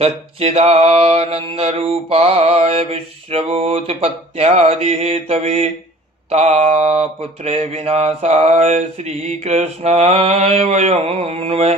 सच्चिदानन्दरूपाय विश्वभूतिपत्यादिहेतवे तापत्रय विनाशाय श्रीकृष्णाय वयं नुमः।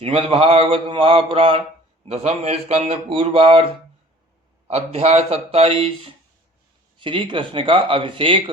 श्रीमद्भागवत महापुराण दसम स्कंद पूर्वार्ध अध्याय 27 श्री कृष्ण का अभिषेक।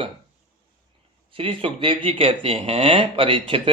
श्री सुखदेव जी कहते हैं, परीक्षित,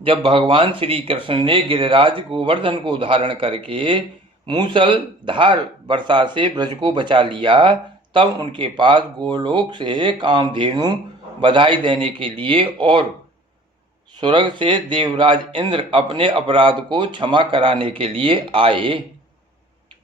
जब भगवान श्री कृष्ण ने गिरिराज गोवर्धन को धारण करके मूसलधार वर्षा से ब्रज को बचा लिया, तब उनके पास गोलोक से कामधेनु बधाई देने के लिए और स्वर्ग से देवराज इंद्र अपने अपराध को क्षमा कराने के लिए आए।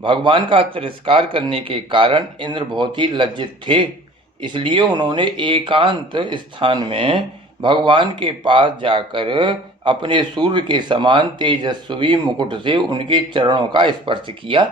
भगवान का तिरस्कार करने के कारण इंद्र बहुत ही लज्जित थे, इसलिए उन्होंने एकांत स्थान में भगवान के पास जाकर अपने सूर्य के समान तेजस्वी मुकुट से उनके चरणों का स्पर्श किया।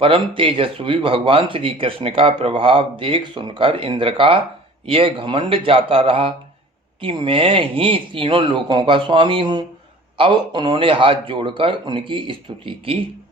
परम तेजस्वी भगवान श्री कृष्ण का प्रभाव देख सुनकर इंद्र का यह घमंड जाता रहा कि मैं ही तीनों लोकों का स्वामी हूँ। अब उन्होंने हाथ जोड़कर उनकी स्तुति की।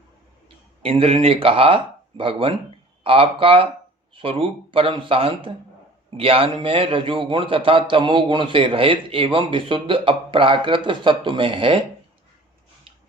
इंद्र ने कहा, भगवान, आपका स्वरूप परम शांत, ज्ञान में रजोगुण तथा तमोगुण से रहित एवं विशुद्ध अप्राकृत सत्व में है।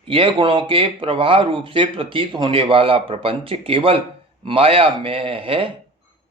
यह गुणों के प्रवाह रूप से प्रतीत होने वाला प्रपंच केवल माया में है,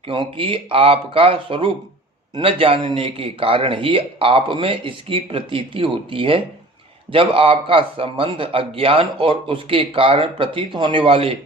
क्योंकि आपका स्वरूप न जानने के कारण ही आप में इसकी प्रतीति होती है। जब आपका संबंध अज्ञान और उसके कारण प्रतीत होने वाले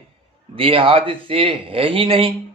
देहादि से है ही नहीं,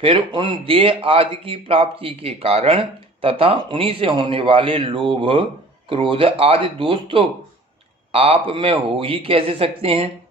फिर उन देह आदि की प्राप्ति के कारण तथा उन्हीं से होने वाले लोभ, क्रोध आदि दोष तो आप में हो ही कैसे सकते हैं।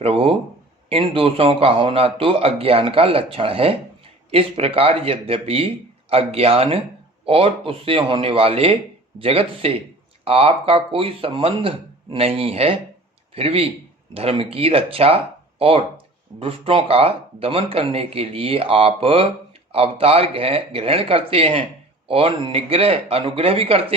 प्रभु, इन दोषों का होना तो अज्ञान का लक्षण है। इस प्रकार यद्यपि अज्ञान और उससे होने वाले जगत से आपका कोई संबंध नहीं है, फिर भी धर्म की रक्षा और दुष्टों का दमन करने के लिए आप अवतार ग्रहण करते हैं और निग्रह अनुग्रह भी करते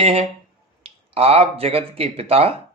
हैं। आप जगत के पिता,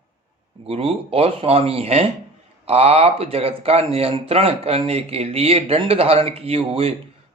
गुरु और स्वामी हैं। आप जगत का नियंत्रण करने के लिए दंड धारण किए हुए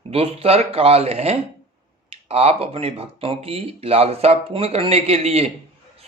दुस्तर काल हैं। आप अपने भक्तों की लालसा पूर्ण करने के लिए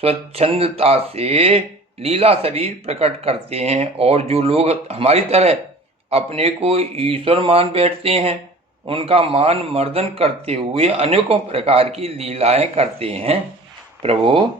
स्वच्छंदता से लीला शरीर प्रकट करते हैं, और जो लोग हमारी तरह अपने को ईश्वर मान बैठते हैं, उनका मान मर्दन करते हुए अनेकों प्रकार की लीलाएं करते हैं। प्रभु,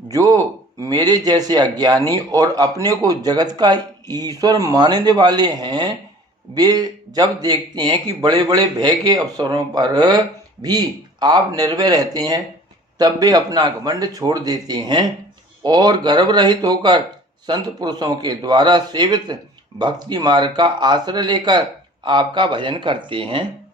जो मेरे जैसे अज्ञानी और अपने को जगत का ईश्वर मानने वाले हैं, वे जब देखते हैं कि बड़े बड़े भय के अवसरों पर भी आप निर्भय रहते हैं, तब वे अपना घमंड छोड़ देते हैं और गर्भ रहित होकर संत पुरुषों के द्वारा सेवित भक्ति मार्ग का आश्रय लेकर आपका भजन करते हैं।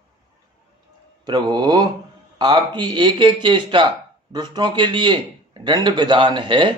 प्रभु, आपकी एक एक चेष्टा दुष्टों के लिए दंड विधान है।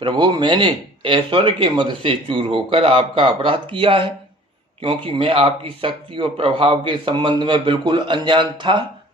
प्रभु, मैंने ऐश्वर्य के मद से चूर होकर आपका अपराध किया है, क्योंकि मैं आपकी शक्ति और प्रभाव के संबंध में बिल्कुल अनजान था।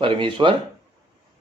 परमेश्वर,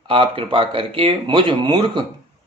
आप कृपा करके मुझ मूर्ख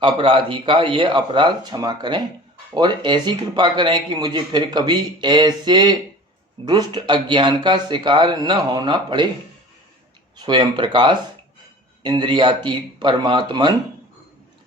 अपराधी का यह अपराध क्षमा करें और ऐसी कृपा करें कि मुझे फिर कभी ऐसे दुष्ट अज्ञान का शिकार न होना पड़े। स्वयं प्रकाश, इंद्रियातीत परमात्मन,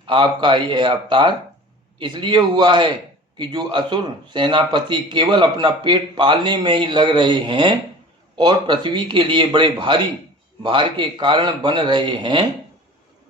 आपका यह अवतार इसलिए हुआ है कि जो असुर सेनापति केवल अपना पेट पालने में ही लग रहे हैं और पृथ्वी के लिए बड़े भारी भार के कारण बन रहे हैं,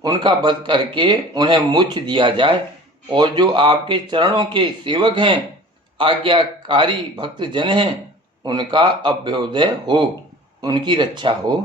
उनका वध करके उन्हें मोक्ष दिया जाए, और जो आपके चरणों के सेवक हैं, आज्ञाकारी भक्त जन हैं, उनका अभ्युदय हो, उनकी रक्षा हो।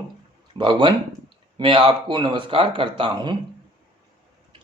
भगवान, मैं आपको नमस्कार करता हूँ।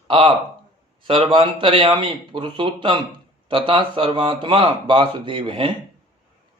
आप सर्वांतर्यामी पुरुषोत्तम तथा सर्वात्मा वासुदेव हैं।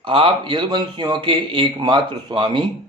आप यदुवंशियों के एकमात्र स्वामी,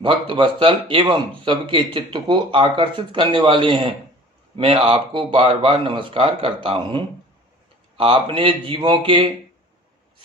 भक्त वत्सल एवं सबके चित्त को आकर्षित करने वाले हैं। मैं आपको बार बार नमस्कार करता हूँ। आपने जीवों के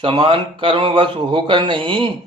समान कर्मवश होकर नहीं,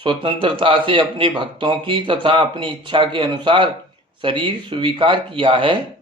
स्वतंत्रता से अपने भक्तों की तथा अपनी इच्छा के अनुसार शरीर स्वीकार किया है।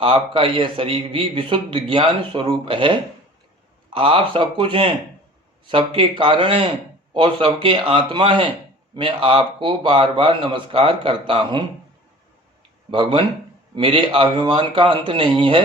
आपका यह शरीर भी विशुद्ध ज्ञान स्वरूप है। आप सब कुछ हैं, सबके कारण हैं और सबके आत्मा हैं, मैं आपको बार बार नमस्कार करता हूँ। भगवान, मेरे अभिमान का अंत नहीं है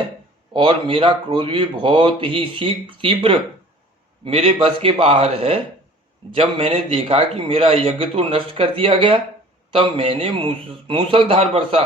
और मेरा क्रोध भी बहुत ही तीव्र मेरे बस के बाहर है। जब मैंने देखा कि मेरा यज्ञ तो नष्ट कर दिया गया, तब मैंने मूसलधार वर्षा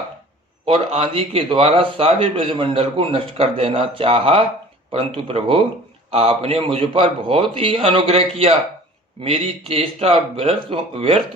और आंधी के द्वारा सारे ब्रजमंडल को नष्ट कर देना चाहा, परंतु प्रभु आपने मुझ पर बहुत ही अनुग्रह किया। मेरी चेष्टा व्यर्थ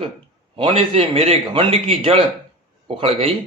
होने से मेरे घमंड की जड़ उखड़ गई।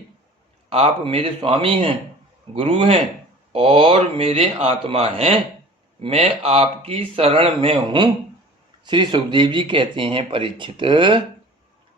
आप मेरे स्वामी हैं, गुरु हैं और मेरे आत्मा हैं। मैं आपकी शरण में हूँ। श्री सुखदेव जी कहते हैं, परीक्षित,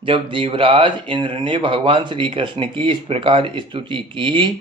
जब देवराज इंद्र ने भगवान श्री कृष्ण की इस प्रकार स्तुति की,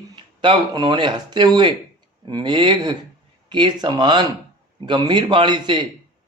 तब उन्होंने हंसते हुए मेघ के समान गंभीर वाणी से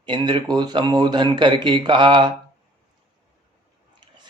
इंद्र को संबोधन करके कहा।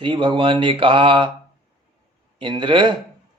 श्री भगवान ने कहा, इंद्र,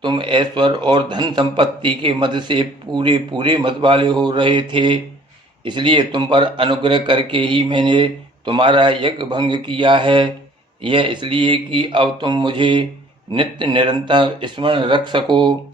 तुम ऐश्वर्य और धन संपत्ति के मद से पूरे मत वाले हो रहे थे, इसलिए तुम पर अनुग्रह करके ही मैंने तुम्हारा यज्ञ भंग किया है। यह इसलिए कि अब तुम मुझे नित्य निरंतर स्मरण रख सको।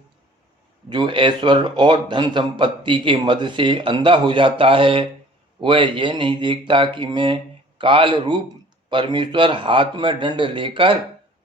जो ऐश्वर्य और धन संपत्ति के मद से अंधा हो जाता है, वह यह नहीं देखता कि मैं काल रूप परमेश्वर हाथ में दंड लेकर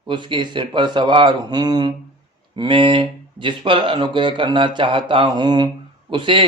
उसके सिर पर सवार हूँ। मैं जिस पर अनुग्रह करना चाहता हूँ उसे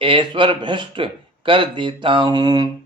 ऐश्वर्य भ्रष्ट कर देता हूँ।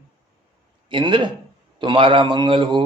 इंद्र, तुम्हारा मंगल हो।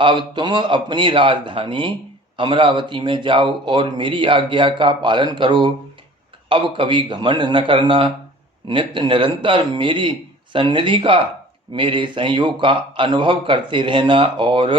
अब तुम अपनी राजधानी अमरावती में जाओ और मेरी आज्ञा का पालन करो। अब कभी घमंड न करना। नित्य निरंतर मेरी सन्निधि का, मेरे संयोग का अनुभव करते रहना और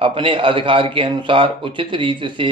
अपने अधिकार के अनुसार उचित रीति से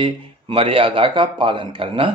मर्यादा का पालन करना।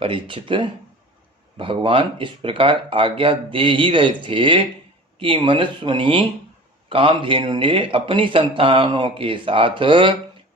परीक्षित, भगवान इस प्रकार आज्ञा दे ही रहे थे कि मनस्विनी कामधेनु ने अपनी संतानों के साथ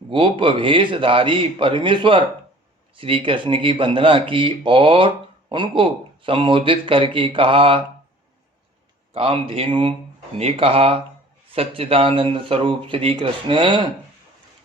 गोप भेषधारी परमेश्वर श्री कृष्ण की वंदना की और उनको संबोधित करके कहा। कामधेनु ने कहा, सच्चिदानंद स्वरूप श्री कृष्ण,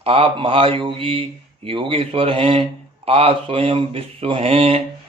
आप महायोगी योगेश्वर हैं। आप स्वयं विश्व हैं,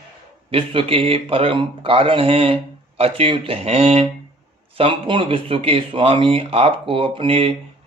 विश्व के परम कारण हैं, अच्युत हैं। संपूर्ण विश्व के स्वामी आपको अपने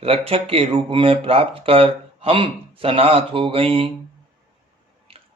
रक्षक के रूप में प्राप्त कर हम सनाथ हो गईं।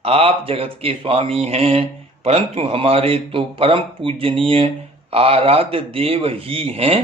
आप जगत के स्वामी हैं, परंतु हमारे तो परम पूजनीय आराध्य देव ही हैं।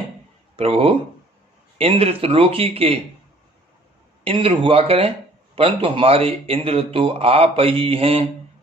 प्रभु, इंद्र त्रिलोकी के इंद्र हुआ करें, परंतु हमारे इंद्र तो आप ही हैं।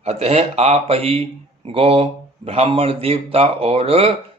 अतः आप ही गौ, ब्राह्मण, देवता और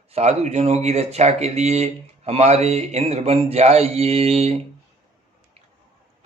साधु जनों की रक्षा के लिए हमारे इंद्र बन जाइए।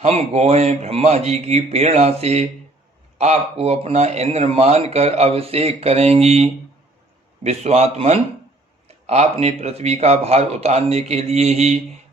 हम गौएं ब्रह्मा जी की प्रेरणा से आपको अपना इंद्र मानकर अभिषेक करेंगी। विश्वात्मन, आपने पृथ्वी का भार उतारने के लिए ही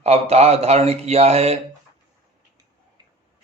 अवतार धारण किया है।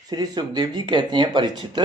श्री सुखदेव जी कहते हैं, परीक्षित,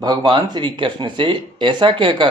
भगवान श्री कृष्ण से ऐसा कहकर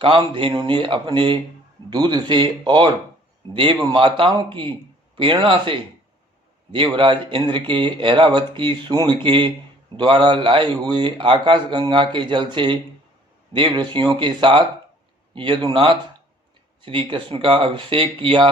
कामधेनु ने अपने दूध से और देव माताओं की प्रेरणा से देवराज इंद्र के ऐरावत की सूंड के द्वारा लाए हुए आकाश गंगा के जल से देव ऋषियों के साथ यदुनाथ श्री कृष्ण का अभिषेक किया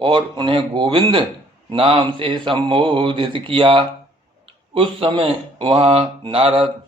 और उन्हें गोविंद नाम से संबोधित किया। उस समय वहाँ नारद,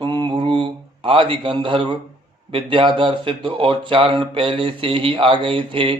तुम्बुरु आदि गंधर्व, विद्याधर, सिद्ध और चारण पहले से ही आ गए थे।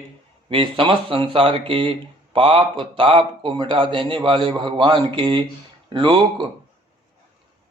वे समस्त संसार के पाप ताप को मिटा देने वाले भगवान के लोक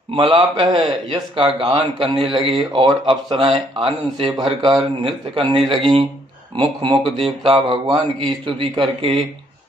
मलापह यश का गान करने लगे और अप्सराएं आनंद से भरकर नृत्य करने लगीं। मुख मुख देवता भगवान की स्तुति करके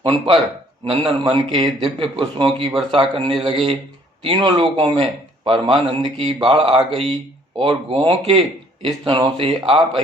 उन पर नंदन मन के दिव्य पुष्पों की वर्षा करने लगे। तीनों लोकों में परमानंद की बाढ़ आ गई और गौओं के स्तनों से आप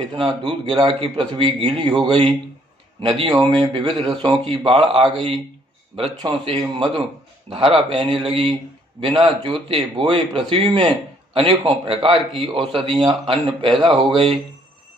इतना दूध गिरा कि पृथ्वी गीली हो गई। नदियों में विविध रसों की बाढ़ आ गई। वृक्षों से मधु धारा बहने लगी। बिना जोते बोए पृथ्वी में अनेकों प्रकार की औषधियां, अन्न पैदा हो गए।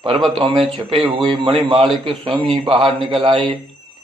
पर्वतों में छिपे हुए मणिमाणिक स्वयं ही बाहर निकल आए।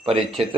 परीक्षित,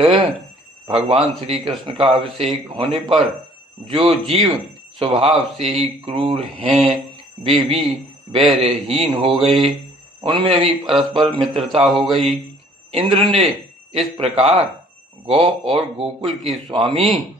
भगवान श्री कृष्ण का अभिषेक होने पर जो जीव स्वभाव से ही क्रूर हैं, वे भी वैरहीन हो गए, उनमें भी परस्पर मित्रता हो गई। इंद्र ने इस प्रकार गौ और गोकुल के स्वामी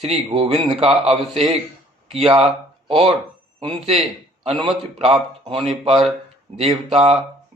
श्री गोविंद का अभिषेक किया और उनसे अनुमति प्राप्त होने पर देवता,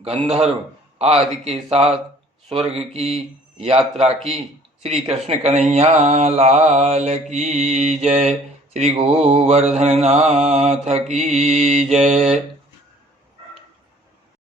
गंधर्व आदि के साथ स्वर्ग की यात्रा की। श्री कृष्ण कन्हैया लाल की जय। श्री गोवर्धन नाथ की जय।